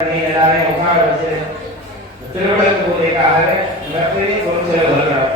எல்லாரையும் உட்கார வச்சு திருவிழாக்கு பூஜைக்காக மிகப்பெரிய பொருட்கள் வருகிறார்.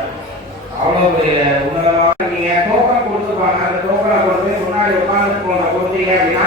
அவ்வளோ பெரிய உன்னதமாக நீங்க டோக்கன் கொடுத்துருப்பாங்க. அந்த டோக்கனை கொடுத்து முன்னாடி உட்கார்ந்து போன கொடுத்தீங்க அப்படின்னா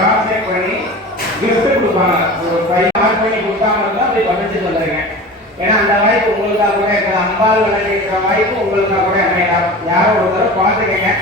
கான்டாக்ட் பண்ணி கிஃப்ட் கொடுப்பாங்க. ஒரு 5 மார்க் பண்ணி கொடுத்தாங்க தான் அப்படி படிச்சுட்டு வந்துருங்க. ஏன்னா அந்த வாய்ப்பு உங்களுக்காக கூட இருக்கிற அம்பாள் விளையாடுற வாய்ப்பு உங்களுக்காக கூட அமையலாம். யாரோ ஒரு தடவை பார்த்துக்கங்க.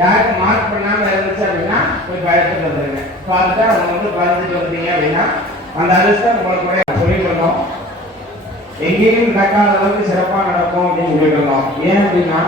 யாருக்கு மார்க் பண்ணாம இருந்துச்சு அப்படின்னா போய் படிச்சுட்டு வந்துருங்க. பார்த்துட்டு அவங்க படிச்சுட்டு வந்தீங்க அப்படின்னா அந்த அதிர்ஷ்டம் உங்களுக்கு கூட சொல்லிட்டு எங்கேயும் நடக்காத அளவுக்கு சிறப்பாக நடக்கும் அப்படின்னு சொல்லிட்டு ஏன் அப்படின்னா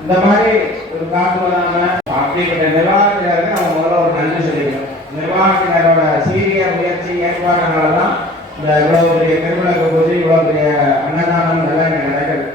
இந்த மாதிரி ஒரு காத்து வராம அப்படிப்பட்ட நிர்வாகத்தினருக்கு நம்ம முதல்ல ஒரு நன்றி சொல்லிக்கணும். நிர்வாகத்தினரோட சீரிய முயற்சி ஏற்பாடுனாலதான் இந்த இவ்வளவு பெரிய திருவிழாக்கு போது இவ்வளவு பெரிய அன்னதானம் எல்லாம் இங்க நடக்குது.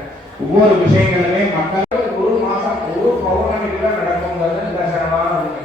ஒவ்வொரு விஷயங்களுமே மக்கள் ஒரு மாசம் ஒரு பௌர்ணமிக்குள்ள நடக்கும்ன்றது நிதர்சனமான உண்மை.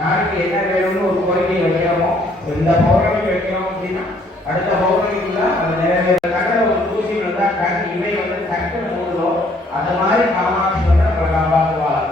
யாருக்கு என்ன வேணும்னு ஒரு கோரிக்கை வைக்கிறோமோ இந்த பௌர்ணமிக்கு வைக்கிறோம் அப்படின்னா அடுத்த பௌர்ணமிக்குள்ள அது நிறைவேறாக ஒரு தூசி வந்தா கட்டி இவை டக்குன்னு மூடுவோம். அது மாதிரி காமாட்சி நம்மளை காப்பாற்றுவாள்.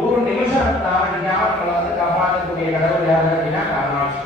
ஒரு நிமிஷம் தாண்டியாமல் காப்பாற்றக்கூடிய கடவுள் யாரு அப்படின்னா காமாட்சி.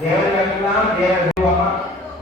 தேவர்களுக்கெல்லாம் தேவமா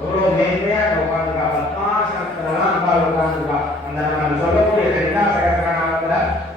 எவ்வளவு மேன்மையா உட்காந்துருக்கா. பத்மாசனத்துலாம் அம்பாள் உட்காந்துருக்கா. அந்த நம்ம சொல்லக்கூடிய லலிதா சகஸ்ரநாமத்துல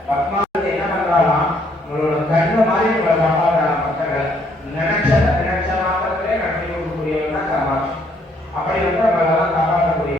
பத்மாசனத்தை என்ன பண்றாலாம், உங்களோட கண்ணு மாதிரி உங்களை காப்பாற்றுறாங்க. மக்கள் நினைச்ச மாத்திரத்திலே கட்டி கொடுக்கக்கூடியவங்க தான் காமாட்சி. அப்படி நம்மளெல்லாம் காப்பாற்றக்கூடிய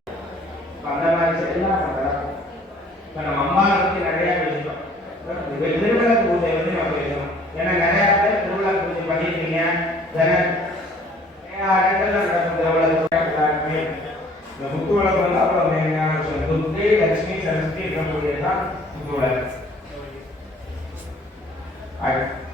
அந்த மாதிரி செல்லாம் பண்றாங்க. இப்ப நம்ம அம்மாவை பத்தி நிறைய பேசிட்டோம். திருவிழா பூஜை நம்ம பேசணும். ஏன்னா நிறைய பேர் திருவிழா பூஜை பண்ணிருக்கீங்க. முத்துவிளக்கு வந்து அப்புறம் துர்கை லட்சுமி சரஸ்வதி இருக்கக்கூடியதான் முத்துவிளக்கு.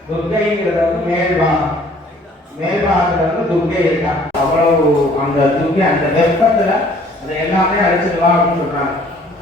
துர்கைங்கிறது வந்து மேல்பாகத்துல வந்து துர்கை இருக்கா. அவ்வளவு அந்த துர்கை அந்த வெப்பத்துல அதை எல்லாமே அழிச்சிடுவா அப்படின்னு சொல்றாங்க.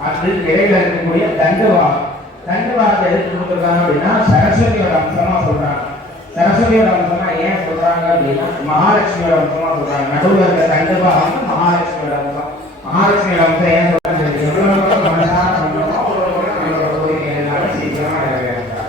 அதுக்கு இடையில இருக்கக்கூடிய தண்டுவாகத்தை எடுத்து கொடுத்துருக்காங்க அப்படின்னா சரஸ்வதியோட அம்சமா சொல்றாங்க. சரஸ்வதியோட அம்சமா ஏன் சொல்றாங்க அப்படின்னா மகாலட்சுமியோட அம்சமா சொல்றாங்க. நடுவில் இருக்க தண்டுவாகம் மகாலட்சுமியோட அம்சம். மகாலட்சுமியோட அம்சம் ஏன் சொல்றாங்க, எவ்வளவு மனசார பண்ணணும் அவ்வளவு கூட நம்மளோட கோரிக்கைனால சீக்கிரமா நிறைவேறாங்க.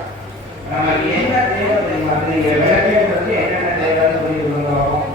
நமக்கு என்ன தேவை தெரியுமா, நீங்க விளக்கேற்றது என்னென்ன தேவைன்னு சொல்லிட்டு இருந்தோம்.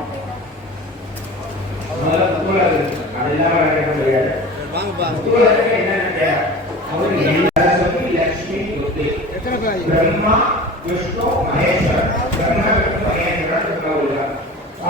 முதல்ல புத்துவிளக்கு அது இல்லாம விளக்கேற்ற முடியாது. புத்துவிளக்கு என்னென்ன தேவை, சரஸ்வதி லட்சுமி துர்கை பிரம்மா விஷ்ணு மகேஸ்வரன். பிரம்மா விஷ்ணு மகேஸ்வரன் சொல்லுவாங்க.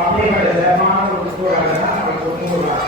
அப்படிப்பட்ட சிறப்பான ஒரு புத்துவிளக்கு தான் நம்ம சொல்லுவாங்க.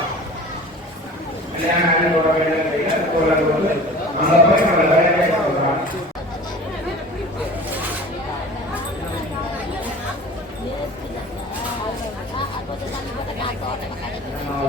கல்யாண ஆகியோட வேலை புத்துவிளக்கு வந்து அங்க போய் நம்ம வேலையை சொல்றாங்க.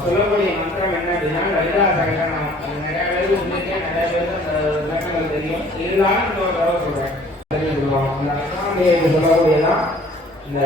சொல்லக்கூடிய மந்திரம் என்ன அப்படின்னா லலிதா சகஸ்ரநாமம். நிறைய பேருக்கு உங்களுக்கு நிறைய பேருக்கு விளக்கங்கள் தெரியும். இருந்தாலும் இந்த ஒரு தடவை சொல்றேன். சொல்லக்கூடியதான் இந்த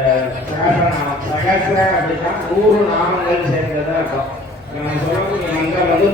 சகஸ்ரநாமம். சகஸ்ரன் அப்படின்னா 100 நாமங்கள் சேர்ந்ததா இருக்கும். நம்ம சொல்லக்கூடிய மந்திரம் வந்து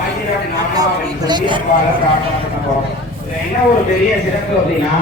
1000 நாமம் அப்படின்னு சொல்லி அம்பால பிரார்த்தனை பண்ண போறோம். இதுல என்ன ஒரு பெரிய சிறப்பு அப்படின்னா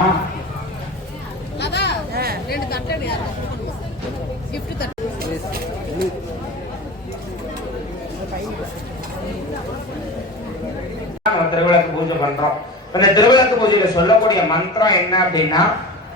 திருவிளக்கு பூஜை பண்றோம். இந்த திருவிளக்கு பூஜையில சொல்லக்கூடிய மந்திரம் என்ன அப்படின்னா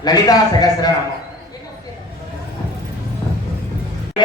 லலிதா சகஸ்ரநாமம்.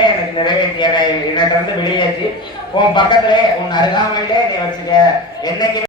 எனக்கு நிறைவேற்றிய எனக்கு வந்து வெளியேற்றி உன் பக்கத்திலே உன் அருகாமையிலே நீ வச்சுக்க. என்னைக்கு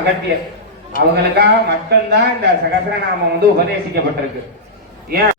அகத்தியர் அவங்களுக்காக மட்டும்தான் இந்த சகஸ்ரநாமம் வந்து உபதேசிக்கப்பட்டிருக்கு. ஏன்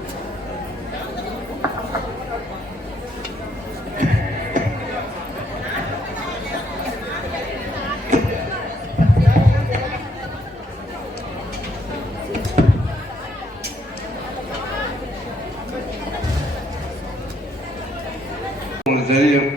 தெரியும்,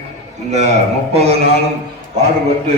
இந்த 30 நாளும் பாடுபட்டு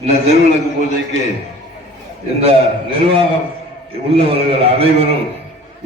இந்த திருவிளக்கு பூஜைக்கு இந்த நிர்வாகம் உள்ளவர்கள் அனைவரும்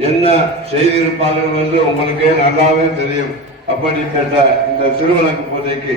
என்ன செய்திருப்பார்கள் என்று உங்களுக்கே நல்லாவே தெரியும். அப்படிப்பட்ட இந்த திருவிளக்கு பூஜைக்கு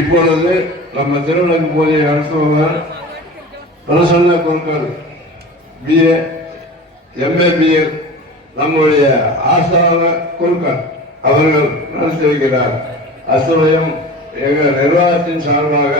இப்பொழுது நம்ம திருவிளக்கு பூஜையை நடத்துபவர் பிரசன்ன குருக்கள் BA MA BA நம்முடைய ஆசான குருக்கள் அவர்கள் நடத்தி வைக்கிறார். அசுவயம் எங்கள் நிர்வாகத்தின் சார்பாக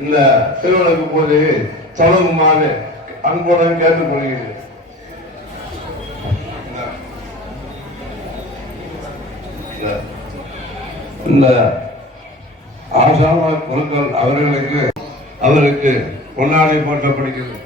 இந்த திருவிளக்கு பூஜையை தொடங்குமாறு அன்புடன் கேட்டுக்கொள்கிறேன். இந்த ஆசாம குருக்கள் அவருக்கு பொன்னாடை போற்றப்படுகிறது.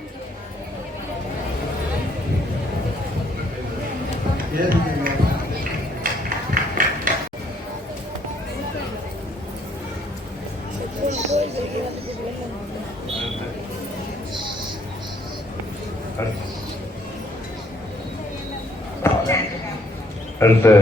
அடுத்து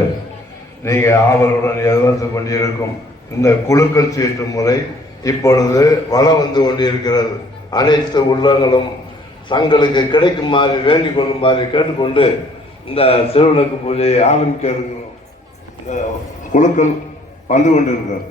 நீங்க ஆவலுடன் எதிர்த்து கொண்டிருக்கும் இந்த குழுக்கள் சீட்டு முறை இப்பொழுது வளம் வந்து கொண்டிருக்கிறது. அனைத்து உள்ளங்களும் தங்களுக்கு கிடைக்குமாறு வேண்டிக் கொள்ளுமாறு கேட்டுக்கொண்டு இந்த திருவிளக்கு பூஜையை ஆரம்பிக்க இருக்கிறோம். இந்த குழுக்கள் வந்து கொண்டிருக்கிறது.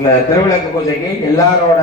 இந்த திருவிளக்கு பூஜைக்கு எல்லாரோட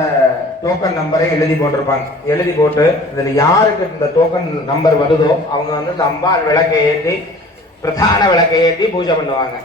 டோக்கன் நம்பரை எழுதி போட்டிருப்பாங்க. எழுதி போட்டு இதுல யாருக்கு இந்த டோக்கன் நம்பர் வருதோ அவங்க வந்து இந்த அம்பாள் விளக்கை ஏற்றி பிரதான விளக்கை ஏற்றி பூஜை பண்ணுவாங்க.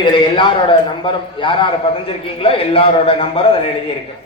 இதுல எல்லாரோட நம்பரும் யார் பதிஞ்சிருக்கீங்களோ எல்லாரோட நம்பரும் அதில் எழுதி இருக்கு.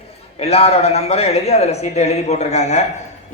எல்லாரோட நம்பரும் எழுதி அதுல சீட்டை எழுதி போட்டிருக்காங்க.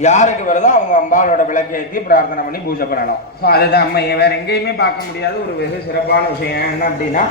யாருக்கு வருதோ அவங்க அம்பாளோட விளக்கை ஏற்றி பிரார்த்தனை பண்ணி பூஜை பண்ணணும். ஸோ அதுதான் நம்ம வேற எங்கேயுமே பார்க்க முடியாத ஒரு வெகு சிறப்பான விஷயம். என்ன அப்படின்னா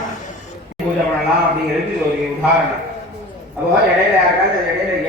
பூஜை பண்ணலாம் அப்படிங்கிறது இது ஒரு உதாரணம். அப்போ இடையில யாருக்காவது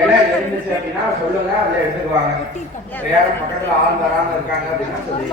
இலை இருந்துச்சு அப்படின்னா சொல்லுங்க, அதுல எடுத்துக்குவாங்க. யாரும் பக்கத்துல ஆள் வராம இருக்காங்க அப்படின்னா சொல்லி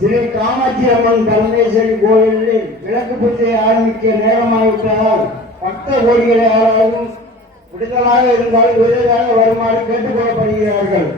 ஸ்ரீ காமாட்சி அம்மன் பரமேஸ்வரி கோயிலில் விளக்கு பூஜை ஆரம்பிக்க நேரமாவிட்டால் பக்த கோடிகளை யாராலும் விடுதலாக இருந்தால் விடுதலாக வருமாறு கேட்டுக்கொள்ளப்படுகிறார்கள்.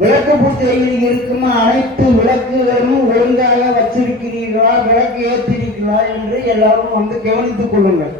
விளக்கு பூஜையில் இருக்கும் அனைத்து விளக்குகளும் ஒழுங்காக வச்சிருக்கிறீர்களா, விளக்கு ஏற்றிருக்கிறீர்களா என்று எல்லாரும் வந்து கவனித்துக் கொள்ளுங்கள்.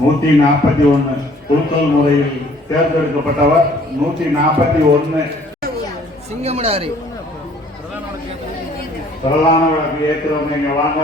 நூத்தி 41 குழுக்கள் முறையில் தேர்ந்தெடுக்கப்பட்டவர் 141 சிங்கமுடாரி பிரதான விளக்கு ஏற்றுறவங்க இங்க வாங்க.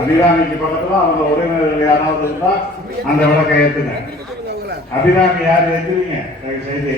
அபிராமிக்கு பக்கத்துல அவங்க உறவினர்கள் யாராவது இருந்தா அந்த விளக்கை ஏத்துங்க. அபிராமி யார் எந்திரிங்க, செய்து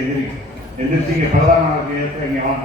எந்திரிச்சிங்க. பிரதான விளக்கு ஏற்ற இங்க வாங்க.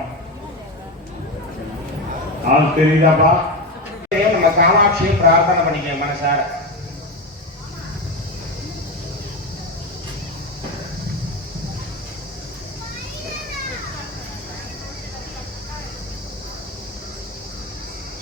ஆள் தெரியுதாப்பா? நம்ம காமாட்சியை பிரார்த்தனை பண்ணிக்க மனசார.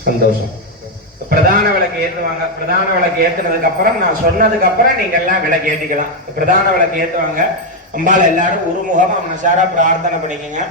சந்தோஷம். பிரதான விளக்கு ஏத்துவாங்க. பிரதான விளக்கு ஏத்துனதுக்கு அப்புறம் நான் சொன்னதுக்கு அப்புறம் நீங்க எல்லாம் விளக்கு ஏத்திக்கலாம். பிரதான விளக்கு ஏத்துவாங்க. அம்பாள் எல்லாரும் ஒரு முகமா மனசார பிரார்த்தனை பண்ணிக்கங்க.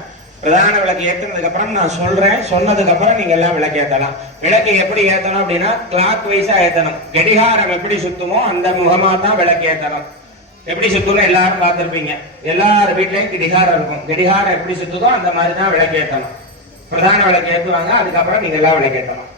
பிரதான விளக்கு ஏத்துனதுக்கு அப்புறம் நான் சொல்றேன், சொன்னதுக்கு அப்புறம் நீங்க எல்லாம் விளக்கு ஏத்தலாம். விளக்கு எப்படி ஏத்தணும் அப்படின்னா கிளாக் வைஸா ஏத்தணும். கடிகாரம் எப்படி சுத்துமோ அந்த முகமா தான் விளக்கு ஏத்தணும். எப்படி சுத்தணும் எல்லாரும் பார்த்திருப்பீங்க. எல்லார் வீட்லயும் கடிகாரம் இருக்கும். கடிகாரம் எப்படி சுத்துதோ அந்த மாதிரி தான் விளக்கு ஏத்தணும். பிரதான விளக்கு ஏத்துவாங்க. அதுக்கப்புறம் நீங்க எல்லாம் விளக்கு ஏத்தணும்.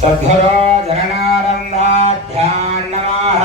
सद्गुरो जगन्नाथाभ्यां नमः।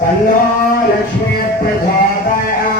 तन्नो लक्ष्मी प्रचोदयात्।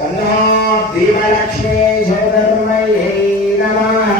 तन्नो दीपलक्ष्मी ज्योतिर्मयी नमः।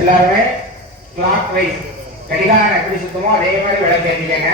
எல்லாருமே கிளாக் வைஸ் கடிகாரம் எப்படி சுத்தமோ அதே மாதிரி விளக்கு ஏத்திக்கங்க.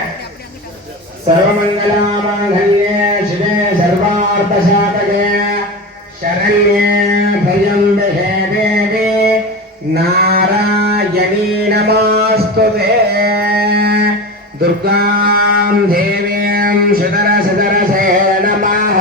சர்வமங்கலாமாங்கல்யே சிவே சர்வார்த்த சாதகே சரண்யே த்ர்யம்பகே தேவி நாராயணீ நமஸ்துதே. துர்காம் தேவீம் சுதரசுதரசே நமः.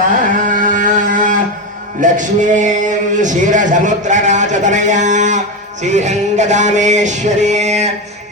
லக்ஷ்மீம் க்ஷீரசமுத்திரராஜதனயா श्रीरंगदामेश्वरी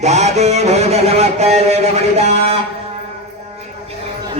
दादी भोगसमर्पयोगमणिता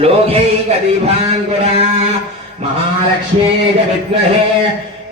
लोकैकदीपाङ्कुरा महालक्ष्मी च विद्महे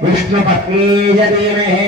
विष्णुपत्नी च धीमहि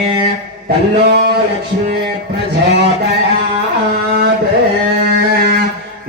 तन्नो लक्ष्मी प्रचोदयात्।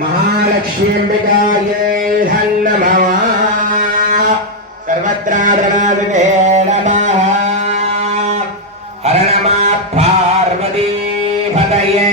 महालक्ष्मीम्बिकायै नमः। सर्वत्रादनादिते नमः। हर नमः பார்வதி பதையே.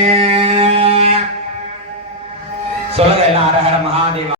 சொல்லுங்க எல்லாம் ஹர ஹர மகாதேவா.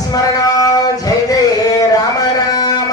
ஸ்மரணா ஜெய ஜெய ராம ராம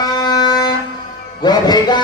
கோபிகா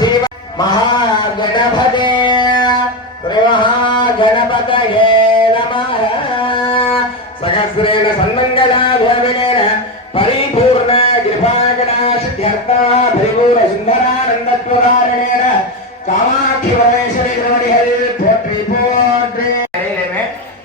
ஜீவ மகாகணபதே மகாகணபதயே நமः. சகஸ்ரேண சன்மங்களாபிரவிணேன பரிபூர்ண கிருபாகணாசித்யர்த்தா பரிபூர்ண சுந்தரானந்தத்வகாரணேன காமாட்சி பரமேஸ்வரி திருவடிகள் போற்றி போற்றி.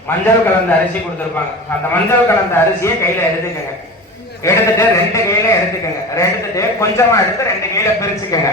மஞ்சள் கலந்த அரிசி கொடுத்திருப்பாங்க. அந்த மஞ்சள் கலந்த அரிசியை கையில எடுத்துக்கங்க. எடுத்துட்டு ரெண்டு கையில எடுத்துக்கங்க. எடுத்துட்டு கொஞ்சமா எடுத்து ரெண்டு கையில பிரிச்சுக்கங்க.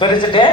பிரிச்சுட்டு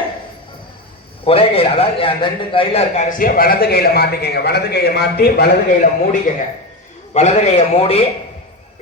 ஒரே கையில, அதாவது ரெண்டு கையில இருக்க அரிசியை வலது கையில மாட்டிக்கங்க. வலது கையை மாட்டி வலது கையில மூடிக்கங்க. வலது கையை மூடி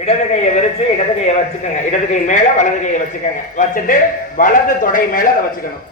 இடது கையை விரிச்சு இடது கையை வச்சுக்கோங்க. இடது கை மேல வலது கையை வச்சுக்கோங்க. வச்சுட்டு வலது தொடை மேல அதை வச்சுக்கணும்.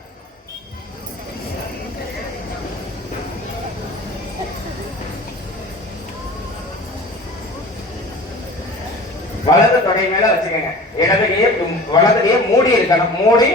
வலது தொடை மேல வச்சுக்கோங்க. இடது கையை வலது கையை மூடி இருக்கணும். மூடி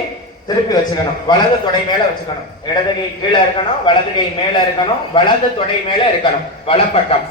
திருப்பி வச்சுக்கணும். வலது தொடை மேல வச்சுக்கணும். இடது கை கீழே இருக்கணும். வலது கை மேல இருக்கணும். வலது தொடை மேல இருக்கணும். வலப்பக்கம்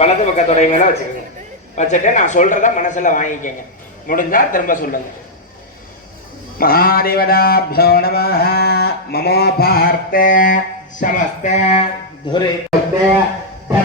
வலது பக்க தொடை மேல வச்சுக்கோங்க. வச்சுட்டு நான் சொல்றத மனசுல வாங்கிக்கங்க. முடிஞ்சா திரும்ப சொல்லுங்க. महादेवदाभ्यो नमः ममोपार्थे समस्ते धुरिते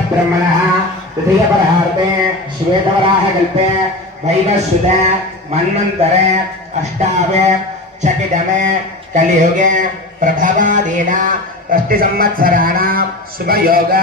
ब्रह्मणः तृतीयपरार्थे श्वेतवराहकल्पे वैवस्वते मन्वन्तरे अष्टावे चकितमे कलियुगे प्रभवादीना षष्टिसंवत्सराणां शुभयोग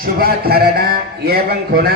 शुभकरण एवं गुण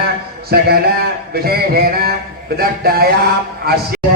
सकल विशेषेण विदग्धायाम् अस्य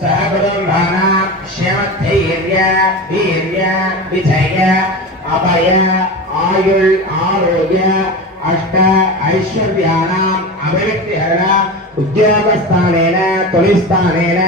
सहकुटुम्बानां क्षेमधैर्य वीर्य विजय अभय आयुर् आरोग्य अष्ट ऐश्वर्याणाम् अभिवृद्धिहरण उद्योगस्थानेन तोलिस्थानेन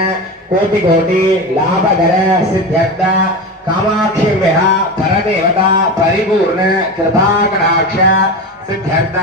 कोटि कोटि लाभकर सिद्ध्यर्थ कामाक्षिव्यः परदेवता परिपूर्ण कृपाकटाक्ष सिद्ध्यर्थ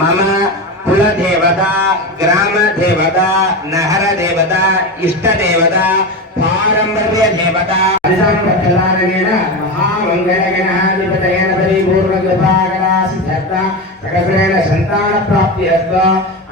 मम कुलदेवता ग्राम देवता नहर देवता इष्ट देवता पारंपर्य देवता महामंगलगणाधिपतयेन परिपूर्णकृपाकरा सिद्ध्यर्था सकलेन सन्तानप्राप्त्यर्थ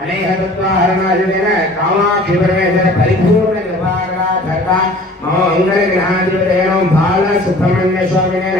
अनेकतत्त्वहरणादितेन कामाक्षिपरमेश्वर परिपूर्णकृपाकरा धर्ता मम मङ्गलग्रहाधिपतेन बालसुब्रह्मण्यस्वामिनेन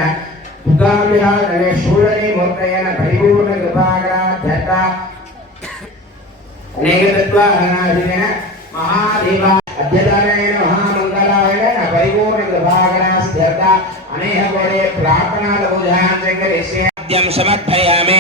पुताम्यः गणेशूरनीमूर्तयेन परिपूर्णकृपाकरा धर्ता अनेकतत्त्वहरणादितेन महादेवा अध्ययनेन महामङ्गलायेन परिपूर्णकृपाकरा अनेक गोरे प्रार्थना पूजां चक्रेश्याद्यं समर्पयामि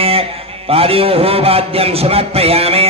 पादयोः वाद्यं समर्पयामि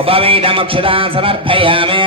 உபவீதமக்ஷதாं समर्पयामि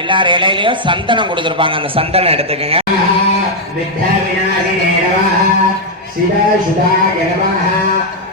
எல்லாரும் இலையிலயும் சந்தனம் கொடுத்திருப்பாங்க அந்த சந்தனம் எடுத்துக்கங்க வித்யாவிநாயகே நமः சிவசுதாய நமः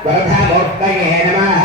வரதமூர்த்தயே நமः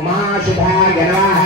உமாசுதாய நமः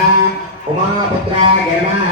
உமாபுத்ராய நமः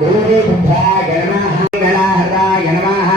கௌரிபுத்ராய நமः மங்களாஹதாய நமः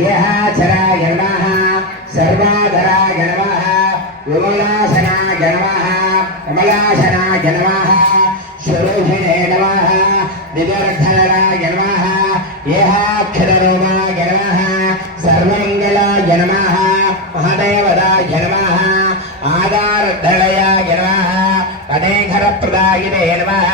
येहाचराय नमः सर्वाधराय नमः विमलासनाय नमः कमलासनाय नमः स्वरूपिणे नमः दिव्यर्धराय नमः येहाक्षररूपाय नमः सर्वमङ्गलाय नमः महादेवदाय नमः आधारधरयाय नमः अनेकरप्रदायिने नमः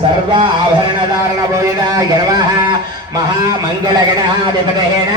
सर्व आभरणधारणभूषिताय नमः महामङ्गलगणाधिपतेन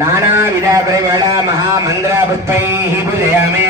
नानाविधपरिमळ महामन्त्रपुष्पैः पूजयामि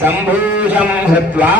सम्भूषं कृत्वा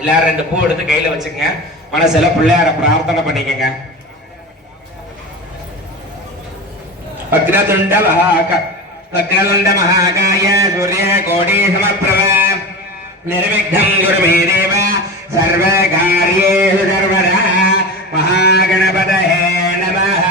எல்லாரும் ரெண்டு பூ எடுத்து கையில வச்சுக்கங்க மனசுல பிள்ளையார பிரார்த்தனை பண்ணிக்கங்க வக்ரதுண்ட மகாகாய சூரிய கோடி சமப்பிரப निर्विघ्नं गुरु मे देव सर्वकार्येषु सर्वदा महागणपतये नमः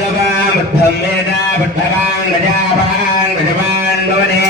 योगामुत्थं वेद बुद्धवान् गजावान् गजवान् भवते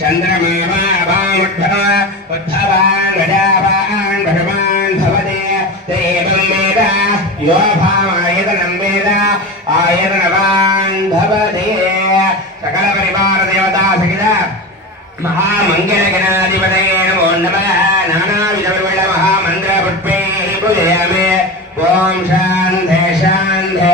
चन्द्रमावामुद्धवान् गजावान् गजवान् भवते एवं वेद यो भावायतनं वेद आयतनवान् भवते सकलपरिवारदेवता सहित महामङ्गलगणाधिपतये नमो नमः नानाविधपरिमळ महामन्त्रपुष्पैः पूजयामि ॐ शान्ति शान्ति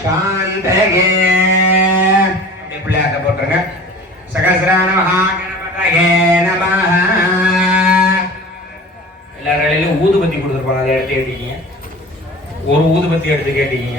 शान्तिः பிள்ளையாட்ட போட்டுருங்க சகஸ்ரான மகாகணபதயே நமः எல்லாரும் ஊதுபத்தி கொடுத்துருப்பாங்க அதை எடுத்து கேட்டீங்க ஒரு ஊதுபத்தி எடுத்து கேட்டீங்க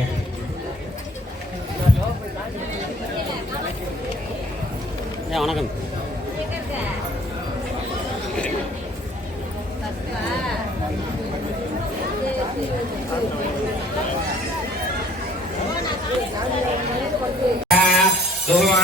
வணக்கம்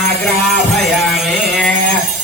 धूमाग्राभयामि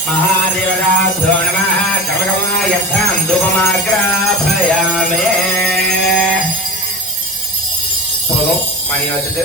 महादेवदाभ्यो नमः कमकमायर्थं धूमाग्राभयामि போதும் மணி வச்சுட்டு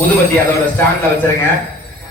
ஊதுபத்தி அதோட ஸ்டாண்ட்ல வச்சிருங்க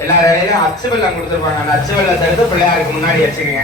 எல்லாரும் இடையிலும் அச்சு வெல்லம் கொடுத்துருப்பாங்க அந்த அச்சு வெல்லத்தை எடுத்து பிள்ளையாருக்கு முன்னாடி வச்சுக்கோங்க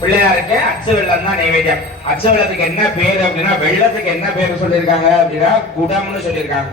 பிள்ளையாருக்கு அச்சு வெல்லம் தான் நைவேத்தியம் அச்சு வெல்லத்துக்கு என்ன பேரு அப்படின்னா வெள்ளத்துக்கு என்ன பேரு சொல்லியிருக்காங்க அப்படின்னா குடம்னு சொல்லியிருக்காங்க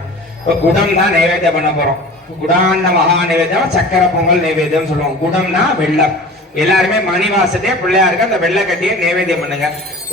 குடம் தான் நைவேத்தியம் பண்ண போறோம் குடாந்த மகா நைவேத்தியம் சக்கரை பொங்கல் நைவேத்தியம் சொல்லுவோம் குடம்னா வெள்ளம் எல்லாருமே மணி வாசத்தையே பிள்ளையாருக்கு அந்த வெள்ளை கட்டியை நைவேத்தியம் பண்ணுங்க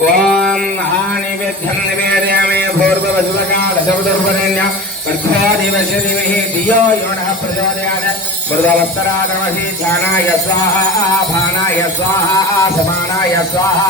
ஓம் மகா நைவேத்தியம் நிவேதயாமே பூர்வ சுபகா தசவதுர்வரண்யா வர்த்தாதிவச திவஹி தியோ யோனः பிரச்சோதயாத் மிருதவஸ்தராதமஹி ஞானாய ஸ்வாஹா பானாய ஸ்வாஹா சமானாய ஸ்வாஹா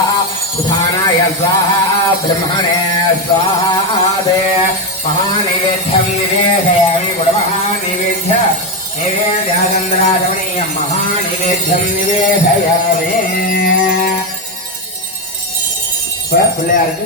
உதானாய ஸ்வாஹா பிரம்மணே ஸ்வாஹா தே மகா நைவேத்தியம் நிவேதயாமி குடமஹா नैवेद्य नैवेद्याचन्द्राचमनीयं महानैवेद्यं निवेदयामि पिள்ளையாருக்கு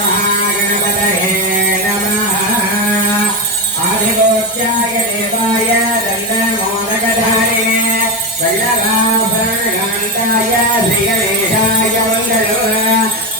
महागणपतये नमः आदिगोत्याय देवाय दण्डमोदकधारिणे वल्लभाभरणकान्ताय श्रीगणेशाय मङ्गलो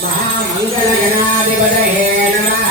महामङ्गलगणाधिपतये नमः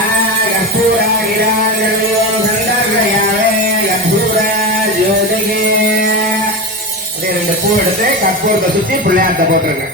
ரெண்டு பூ எடுத்து கற்பூரத்தை சுத்தி பிள்ளையார்த்த போட்டுருங்க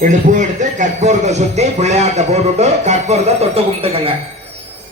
ரெண்டு பூ எடுத்து கற்பூரத்தை சுத்தி பிள்ளையார்த்த போட்டுட்டு கற்பூரத்தை தொட்டு கும்பிட்டுக்கங்க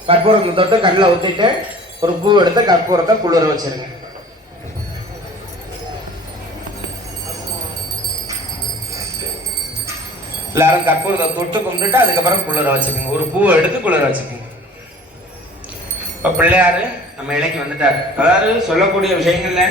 கற்பூரத்தை தொட்டு கண்ணில் ஊத்திட்டு ஒரு பூ எடுத்து கற்பூரத்தை குளிர வச்சிருங்க எல்லாரும் கற்பூரத்தை தொட்டு கும்பிட்டுட்டு அதுக்கப்புறம் குளிர வச்சுக்கோங்க ஒரு பூவை எடுத்து குளிர வச்சுக்கோங்க இப்ப பிள்ளையாரு நம்ம இலைக்கு வந்துட்டார். அதாவது சொல்லக்கூடிய விஷயங்கள்ல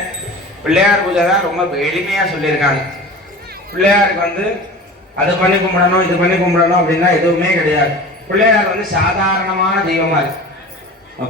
பிள்ளையார் பூஜை தான் ரொம்ப எளிமையா சொல்லியிருக்காங்க. பிள்ளையாருக்கு வந்து அது பண்ணி கும்பிடணும் இது பண்ணி கும்பிடணும் அப்படின்னா எதுவுமே கிடையாது. பிள்ளையார் வந்து சாதாரணமான தெய்வமா இருக்கு.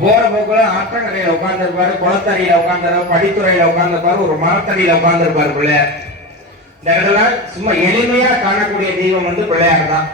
போற போக்குல ஆற்றங்கரையில உட்கார்ந்துருப்பாரு, குளத்தடியில உட்கார்ந்துருப்பாரு, படித்துறையில உட்கார்ந்துருப்பாரு, ஒரு மரத்தடியில உட்கார்ந்துருப்பாரு பிள்ளையார். இந்த இடத்துல சும்மா எளிமையா காணக்கூடிய தெய்வம் வந்து பிள்ளையார் தான்.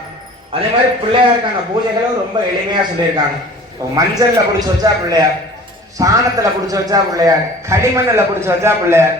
அதே மாதிரி பிள்ளையாருக்கான பூஜைகளும் ரொம்ப எளிமையா சொல்லியிருக்காங்க. மஞ்சள்ல பிடிச்சு வச்சா பிள்ளையார், சாணத்துல பிடிச்சு வச்சா பிள்ளையார், களிமண்ணுல பிடிச்சு வச்சா பிள்ளையார்,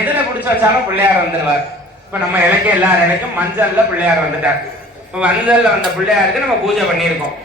எதுல பிடிச்சு வச்சாலும் பிள்ளையார் வந்துடுவார். இப்ப நம்ம இலக்க எல்லாரும் இலக்கும் மஞ்சள்ல பிள்ளையார் வந்துட்டார். இப்ப மஞ்சள்ல வந்த பிள்ளையாருக்கு நம்ம பூஜை பண்ணியிருக்கோம்.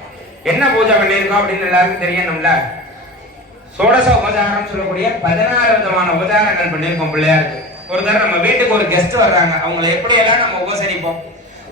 என்ன பூஜை பண்ணியிருக்கோம் அப்படின்னு எல்லாருக்கும் தெரியணும்ல. சோடச உபச்சாரம் சொல்லக்கூடிய 16 விதமான உபச்சாரங்கள் பண்ணியிருக்கோம் பிள்ளையாருக்கு. ஒரு தடவை நம்ம வீட்டுக்கு ஒரு கெஸ்ட் வர்றாங்க, அவங்களை எப்படி எல்லாம் நம்ம உபசரிப்போம்.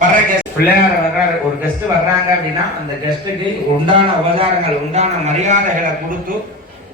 வர்ற கெஸ்ட் பிள்ளையார் வர்றாரு, ஒரு கெஸ்ட் வர்றாங்க அப்படின்னா அந்த கெஸ்ட்டுக்கு உண்டான உபச்சாரங்கள் உண்டான மரியாதைகளை கொடுத்து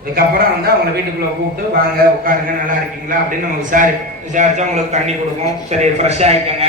இதுக்கப்புறம் வந்து அவங்க வீட்டுக்குள்ள கூப்பிட்டு வாங்க உட்காருங்க நல்லா இருக்கீங்களா அப்படின்னு நம்ம விசாரிச்சு அவங்களுக்கு தண்ணி கொடுப்போம். சரி ஃப்ரெஷ் ஆகிக்கோங்க.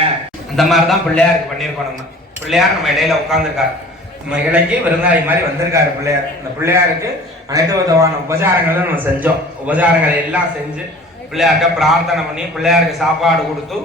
அந்த மாதிரிதான் பிள்ளையாருக்கு பண்ணியிருக்கோம். நம்ம பிள்ளையார் நம்ம இடையில உட்காந்துருக்காரு, நம்ம இடைக்கு விருந்தாளி மாதிரி வந்திருக்காரு பிள்ளையார். இந்த பிள்ளையாருக்கு அனைத்து விதமான உபச்சாரங்களும் நம்ம செஞ்சோம். உபச்சாரங்களை எல்லாம் செஞ்சு பிள்ளையார்கிட்ட பிரார்த்தனை பண்ணி பிள்ளையாருக்கு சாப்பாடு கொடுத்து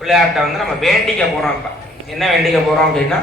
பிள்ளையார்கிட்ட வந்து நம்ம வேண்டிக்க போறோம். இப்ப என்ன வேண்டிக்க போறோம் அப்படின்னா,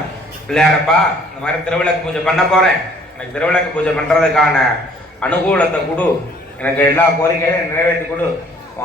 பிள்ளையாரப்பா இந்த மாதிரி திருவிளக்கு பூஜை பண்ண போறேன், எனக்கு திருவிளக்கு பூஜை பண்றதுக்கான அனுகூலத்தை கொடு, எனக்கு எல்லா கோரிக்கையும் நிறைவேற்றி கொடு,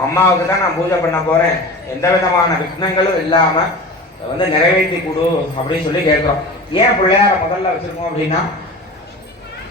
அம்மாவுக்கு தான் நான் பூஜை பண்ண போறேன், எந்த விதமான விக்னங்களும் இல்லாம வந்து நிறைவேற்றி கொடு அப்படின்னு சொல்லி கேட்கிறோம். ஏன் பிள்ளையார முதல்ல வச்சிருக்கோம் அப்படின்னா,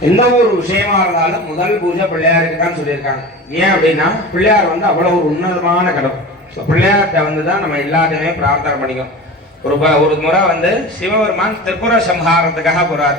எந்த ஒரு விஷயமா இருந்தாலும் முதல் பூஜை பிள்ளையாருக்கு தான் சொல்லியிருக்காங்க. ஏன் அப்படின்னா பிள்ளையார் வந்து அவ்வளவு ஒரு உன்னதமான கடவுள். பிள்ளையார்கிட்ட வந்து தான் நம்ம எல்லாத்தையுமே பிரார்த்தனை பண்ணிக்கணும். ஒரு முறை வந்து சிவபெருமான் திரிபுர சம்ஹாரத்துக்காக போறார்.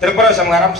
திரிபுர சம்ஹாரம்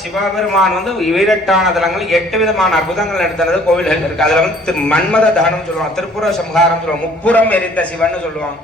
சிவபெருமான் வந்து 28 தலங்கள் 8 விதமான அற்புதங்கள் நடத்துறது கோவில்கள் இருக்கு. அதுல வந்து மன்மத தானம் சொல்லுவாங்க, திரிபுர சம்ஹாரம் சொல்லுவாங்க, முப்புறம் எரித்த சிவன் சொல்லுவாங்க.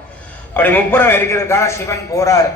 அப்படி முப்புறம் எரிக்கிறதுக்காக சிவன் போறாரு.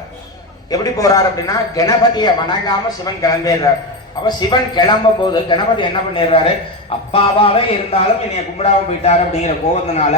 எப்படி போறாரு அப்படின்னா, கணபதியை வணங்காம சிவன் கிளம்பிடுறாரு. அப்ப சிவன் கிளம்பும் போது கணபதி என்ன பண்ணிடுறாரு, அப்பாவாவே இருந்தாலும் என்னைய கும்பிடாம போயிட்டாரு அப்படிங்கிற கோபத்தினால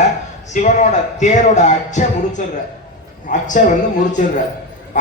சிவனோட தேரோட அச்சை முறிச்சிடுறாரு. அச்சை வந்து முறிச்சிடுறாரு.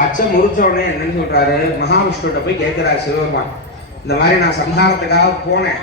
அச்சை முறிச்ச உடனே என்னன்னு சொல்றாரு, மகாவிஷ்ணுகிட்ட போய் கேட்கிறாரு சிவபெருமான், இந்த மாதிரி நான் சம்ஹாரத்துக்காக போனேன்.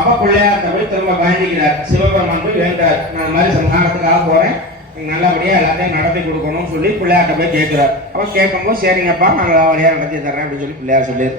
அப்ப பிள்ளையார்ட்ட போய் திரும்ப பயந்துக்கிறார். சிவபெருமான் போய் வேண்டாரு, நான் இந்த மாதிரி சம்ஹாரத்துக்காக போறேன், நீங்க நல்லபடியா எல்லாத்தையும் நடத்தி கொடுக்கணும்னு சொல்லி பிள்ளையார்ட்ட போய் கேட்கிறார். அப்ப கேட்கும்போது சரிங்கப்பா நான் நல்லபடியா நடத்தி தர்றேன் அப்படின்னு சொல்லி பிள்ளையார் சொல்லிடு.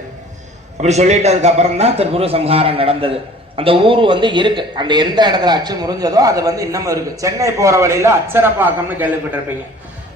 அப்படி சொல்லிட்டு அதுக்கப்புறம் தான் திரிபுர சம்ஹாரம் நடந்தது. அந்த ஊர் வந்து இருக்கு, அந்த எந்த இடத்துல அச்சு முறிஞ்சதோ அது வந்து இன்னமும் இருக்கு. சென்னை போற வழியில அச்சரப்பாக்கம்னு கேள்விப்பட்டிருப்பீங்க.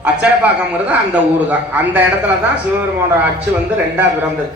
அச்சரப்பாக்கம்ங்கிறது அந்த ஊரு தான். அந்த இடத்துல தான் சிவபெருமானோட அச்சு வந்து 2ஆ பிறந்தது.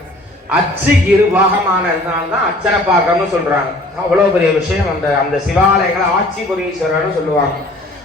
அச்சு இரு பாகமானதுனால்தான் அச்சரப்பாக்கம்னு சொல்றாங்க. அவ்வளவு பெரிய விஷயம். அந்த சிவாலயங்களை ஆட்சிபுரீஸ்வரர்னு சொல்லுவாங்க.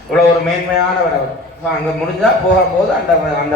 இவ்வளவு ஒரு மேன்மையானவர் அவர். அங்க முடிஞ்சா போகும்போது அந்த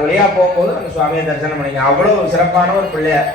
வழியா போகும்போது அந்த சுவாமியை தரிசனம் பண்ணிக்க அவ்வளவு சிறப்பான ஒரு பிள்ளையார்.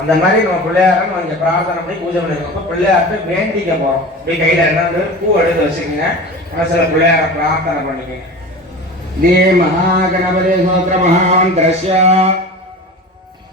அந்த மாதிரி நம்ம பிள்ளையார நம்ம இங்க பிரார்த்தனை பண்ணி பூஜை பண்ணிருக்கோம். பிள்ளையார்ட்டு வேண்டிக்க போறோம். இப்படி கையில என்ன பூ எடுத்து வச்சுக்கோங்க, மனசுல பிள்ளையார பிரார்த்தனை பண்ணிக்கோங்க. தே மகாகணபதி சோத்ர மகாமந்திரஸ்ய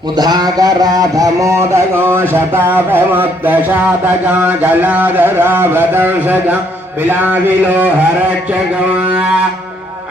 உதாகராதமோதகோ சதாபமுக்தசாதகா ஜலாதராவதர்ஷகா விலாவிலோஹரட்சகா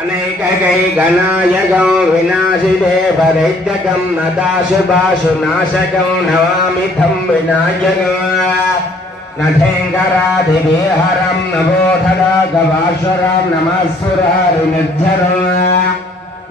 அநேககை கணாயகம் விநாசிதே பரித்யகம் நதாசுபாசு நாசகம் நவாமிதம் விநாயகம் நதேங்கராதிவிஹரம் நவோதரா கவாஸ்வரம் நமஸ்வராரி நிர்ஜரம்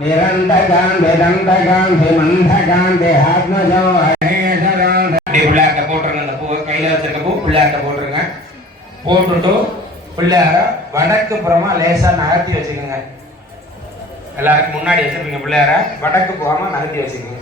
நிரந்தகான் வேதந்தகான் விமந்தகான் தேஹாத்மஜோ ஹரேஷரம். பிள்ளையார்ட்ட போட்டுருங்க. அந்த பூவை கையில வச்சிருக்க பூ பிள்ளையார்ட்ட போட்டுருங்க. போட்டுட்டு பிள்ளையார வடக்கு புறமா லேசா நகர்த்தி வச்சுக்கோங்க. எல்லாருக்கும் முன்னாடி வச்சிருப்பீங்க பிள்ளையார, வடக்கு போகாம நகர்த்தி வச்சுக்கோங்க.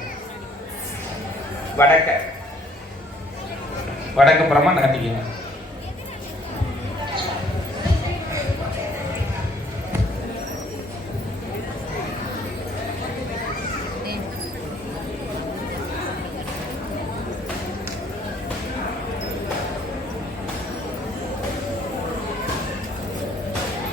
வடக்கு புறமா நகர்த்திக்கோங்க.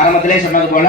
ஆரம்பத்திலே சொன்னது போல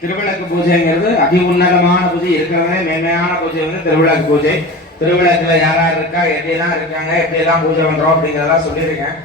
திருவிளக்கு பூஜைங்கிறது அதி உன்னதமான பூஜை, இருக்கிறதே மேன்மையான பூஜை வந்து திருவிளக்கு பூஜை. திருவிளக்குல யார் யார் இருக்கா, எப்படியெல்லாம் இருக்காங்க, எப்படியெல்லாம் பூஜை பண்றோம் அப்படிங்கிறதெல்லாம் சொல்லியிருக்கேன்.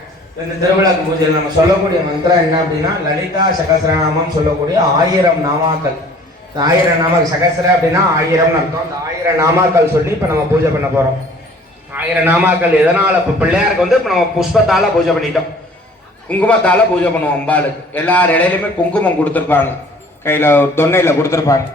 இந்த திருவிளக்கு பூஜையில் நம்ம சொல்லக்கூடிய மந்திரம் என்ன அப்படின்னா லலிதா சகஸ்ரநாமம் சொல்லக்கூடிய 1000 நாமாக்கள். 1000 நாம சகஸ்ர அப்படின்னா 1000 அர்த்தம். அந்த 1000 நாமாக்கள் சொல்லி இப்ப நம்ம பூஜை பண்ண போறோம். 1000 நாமாக்கள் எதனால? இப்ப பிள்ளையாருக்கு வந்து இப்ப நம்ம புஷ்பத்தால பூஜை பண்ணிட்டோம், குங்குமத்தால பூஜை பண்ணுவோம். அம்பாளுக்கு எல்லார் இடையிலுமே குங்குமம் கொடுத்துருப்பாங்க, கையில தொன்னையில கொடுத்துருப்பாங்க.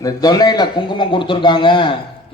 இந்த தொன்னையில குங்குமம் கொடுத்துருக்காங்க,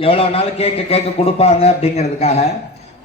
எவ்வளவு நாள் கேட்க கொடுப்பாங்க அப்படிங்கிறதுக்காக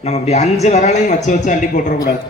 நம்ம இப்படி 5 விரலையும் வச்சு அள்ளி போட்டுறக்கூடாது.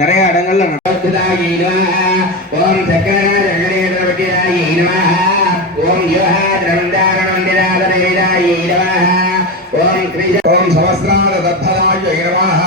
நிறைய இடங்கள்ல ஓம் ஓம் சமஸ்ராத தத்தராய நமஹ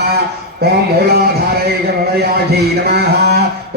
ஓம் மூலாதாரேக மலயாஜி நமஹ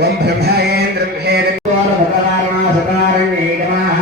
ஓம் பிரம்மேந்திரேந்திரவார பதராரண சதாரே நமஹ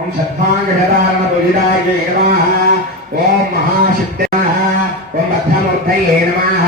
ஓம் சத்பாங்கதாரண புஜிதாய நமஹ ஓம் மகாசித்தः ஓம் பத்தமூர்த்தயே நமஹ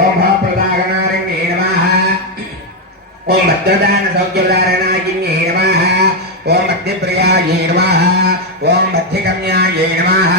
ஓம் மகாப்ரதாகனாரிணே நமஹ ஓம் பத்ரதான சௌக்கியதாரணாகின்யே நமஹ ஓம் பக்திப்ரியாயே நமஹ ஓம் பக்திகம்யாயே நமஹ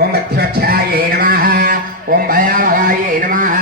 ஓம் பக்திவக்ஷாயே நமஹ ஓம் பயாமகாயே நமஹ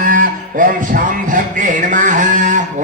ஓம் சாம்பவ்யே நமஹ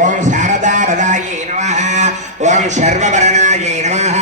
ஓம் சாரதாரதாயே நமஹ ஓம் சர்வவரணாயே நமஹ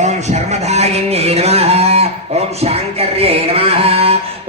ஓம் சர்மதாயின்யே நமஹ ஓம் சாங்கர்யே நமஹ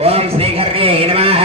ஓம் ஸ்ரீகர்யே நமஹ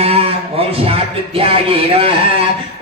ஓம் சாத்வித்யாயே நமஹ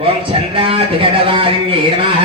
ஓம் சந்திராதிகடவாரிண்யே நமஹ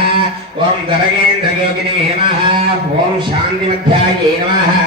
ஓம் தரகேந்திரயோகினே நமஹ ஓம் சாந்திமத்யாயே நமஹ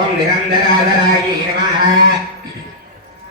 ஓம் நிரந்தராதராயே நமஹ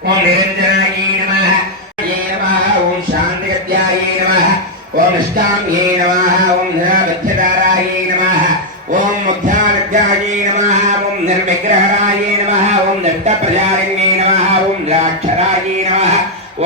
ஓம் நிரஞ்சனாயே நமஹ ஓம் சாந்திகத்யாயே நமஹ ஓம் நிஷ்காம்யே நமஹ ஓம் நிராபத்யதாராயே நமஹ ஓம் முக்தானத்யாயே நமஹ ஓம் நிர்விக்ரஹராயே நமஹ ஓம் நிர்தப்ரஜாரிண்யே நமஹ ஓம் நிராட்சராயே நமஹ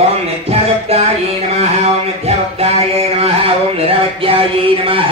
ஓம் நித்யயுக்தாயே நமஹ ஓம் நித்யவக்தாயே நமஹ ஓம் நிரவத்யாயே நமஹ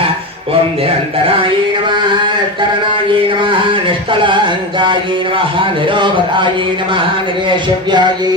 ஓம் நிரந்தராயே நமஹ கரணாயே நமஹ நிஷ்கலங்காயே நமஹ நிரோபதாயே நமஹ நிரேஷவ்யாயே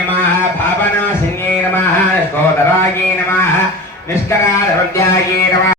நமஹ பாவநாசின்யே நமஹ ஸ்கோதராயே நமஹ நிஷ்கராதவத்யாயே நமஹ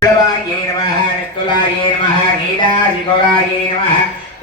நமஹ நித்துலாயே நமஹ நீலாதிகோராயே நமஹ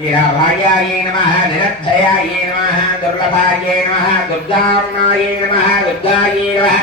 ீராபாயாயே நமஹ நிரத்தயாயே நமஹ துர்லபாயே நமஹ துர்காம்னாயே நமஹ துர்காயே நமஹ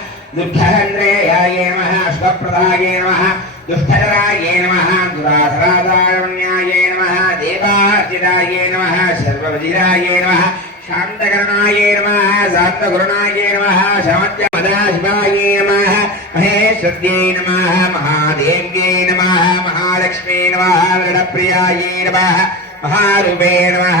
துர்கஹந்திரேயாயே நமஹ அஸ்வப்ரதாயே நமஹ துஷ்டராயே நமஹ துராசராதாரண்யாயே நமஹ தேவார்ச்சிதாயே நமஹ சர்வவஜிராயே நமஹ சாந்தகரணாயே நமஹ சாந்தகுருணாயே நமஹ சமத்யமதாசிவாயே நமஹ மகேஸ்வர்யே நமஹ மகாதேவ்யே நமஹ மகாலக்ஷ்மே நமஹ விரடப்பிரியாயே நமஹ महारूपे नमः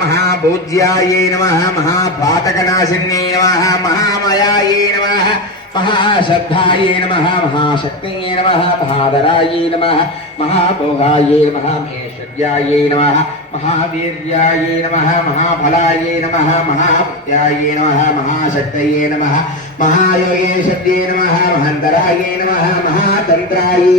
महापूज्याये नमः महापातकनाशिन्ये नमः महामयाये नमः महाश्रद्धाये नमः महाशक्तये नमः महाधराये नमः महाभोगाये नमः महेश्वर्याये नमः महावीर्याये नमः महाफलाये नमः महापुत्याये नमः महाशक्तये नमः महायोगेश्वर्ये नमः महन्तराये नमः महातन्त्राये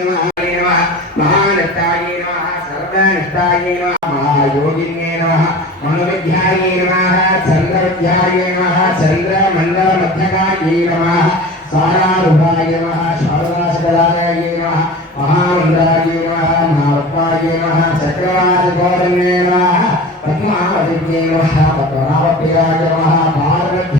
नमः महानिष्ठाये नमः सर्वनिष्ठाये नमः महायोगिन्ये नमः मनोविद्याये नमः चन्द्रविद्याये नमः चन्द्रमण्डलमध्यकाये नमः सारारूपाय नमः शारदाशकराय नमः महामन्त्राय नमः महारत्नाय नमः चक्रवादिगोरण्ये नमः पद्मावतिन्ये नमः पद्मनाभप्रियाय नमः पार्वती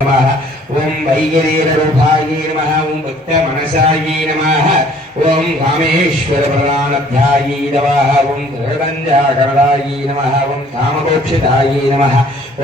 नमः ओम वैगिरीरूपाये नमः ओम भक्तमनसाये नमः ओम कामेश्वरप्रदानध्याये नमः ओम धृतञ्जाकरणाये नमः ओम काममोक्षिताये नमः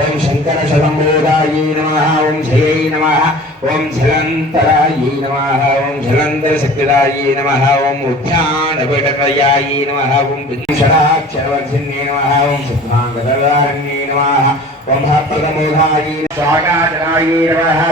ओम शङ्करशतम्बोधाये नमः ओम जये नमः ओम झलन्तराये नमः ओम झलन्तरशक्तिदाये नमः ओम उद्यानवैटकयाये नमः ओम विंशराक्षरवर्धिन्ये नमः ओम सुधाङ्गदलारण्ये नमः ओम भक्तप्रमोदाये स्वागाचराये नमः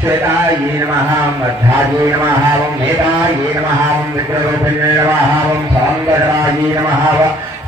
श्वेताये नमः मध्याये नमः ओम नेताये नमः ओम विग्रहरूपिण्ये नमः ओम साङ्गधराये नमः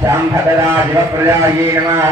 शाम्भदराजिवप्रजाये नमः।